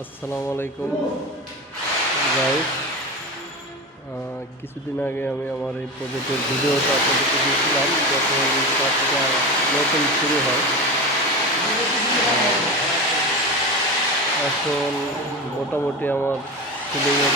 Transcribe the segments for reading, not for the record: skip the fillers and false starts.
আসসালামু আলাইকুম গাইস। কিছুদিন আগে আমি আমার এই প্রজেক্টের ভিডিওটা আপনাদেরকে দিয়েছিলাম যখন কাজটা নতুন শুরু হয়। এখন মোটামুটি আমার সিলিংয়ের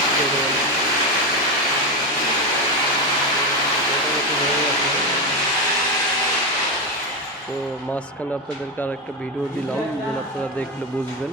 মোটামুটি হয়ে গেছে। তো মাঝখানে আপনাদেরকে আর একটা ভিডিও দিলাম যেন আপনারা দেখলে বুঝবেন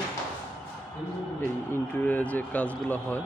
এই ইন্টেরিয়রের যে কাজগুলো হয়।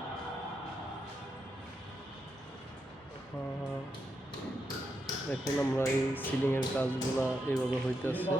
এখন আমরা এই সিলিংয়ের কাজগুলো এইভাবে হইতেছে।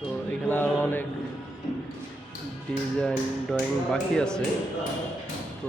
তো এখানে আরও অনেক ডিজাইন ড্রয়িং বাকি আছে। তো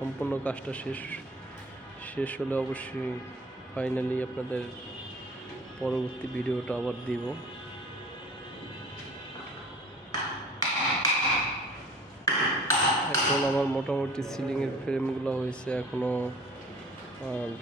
সম্পূর্ণ কাজটা শেষ হলে অবশ্যই ফাইনালি আপনাদের পরবর্তী ভিডিওটা আবার দিব। এখন আমার মোটামুটি সিলিংয়ের ফ্রেমগুলো হয়েছে, এখনও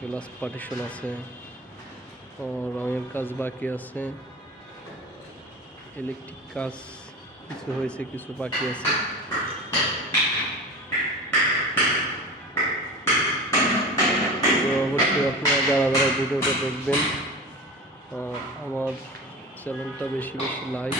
গ্লাস পার্টিশন আছে, রঙের কাজ বাকি আছে, ইলেকট্রিক কাজ কিছু হয়েছে, কিছু বাকি আছে। তো অবশ্যই আপনারা যারা ভিডিওটা দেখবেন আমার চ্যানেলটা বেশি লাইক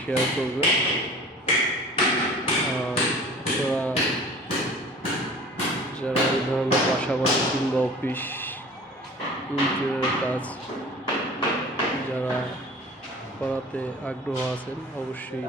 শেয়ার করবেন। আপনারা যারা এই ধরনের বাসা বাড়ি কিংবা অফিস ইন্টেরিয়রের কাজ যারা করাতে আগ্রহ আছেন অবশ্যই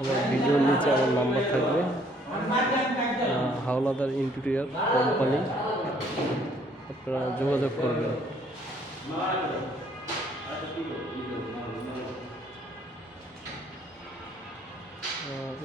আমার ভিডিওর নিচে আমার নাম্বার থাকবে। হাওলাদার ইন্টেরিয়র কোম্পানি, আপনারা যোগাযোগ করবেন।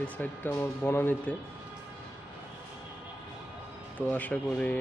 এই সাইডটা আমার বনানীতে। তো আশা করি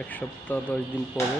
1 সপ্তাহ 10 দিন পরে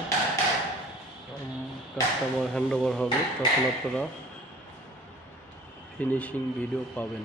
কাজটা আমার হ্যান্ড ওভার হবে, তখন আপনারা ফিনিশিং ভিডিও পাবেন।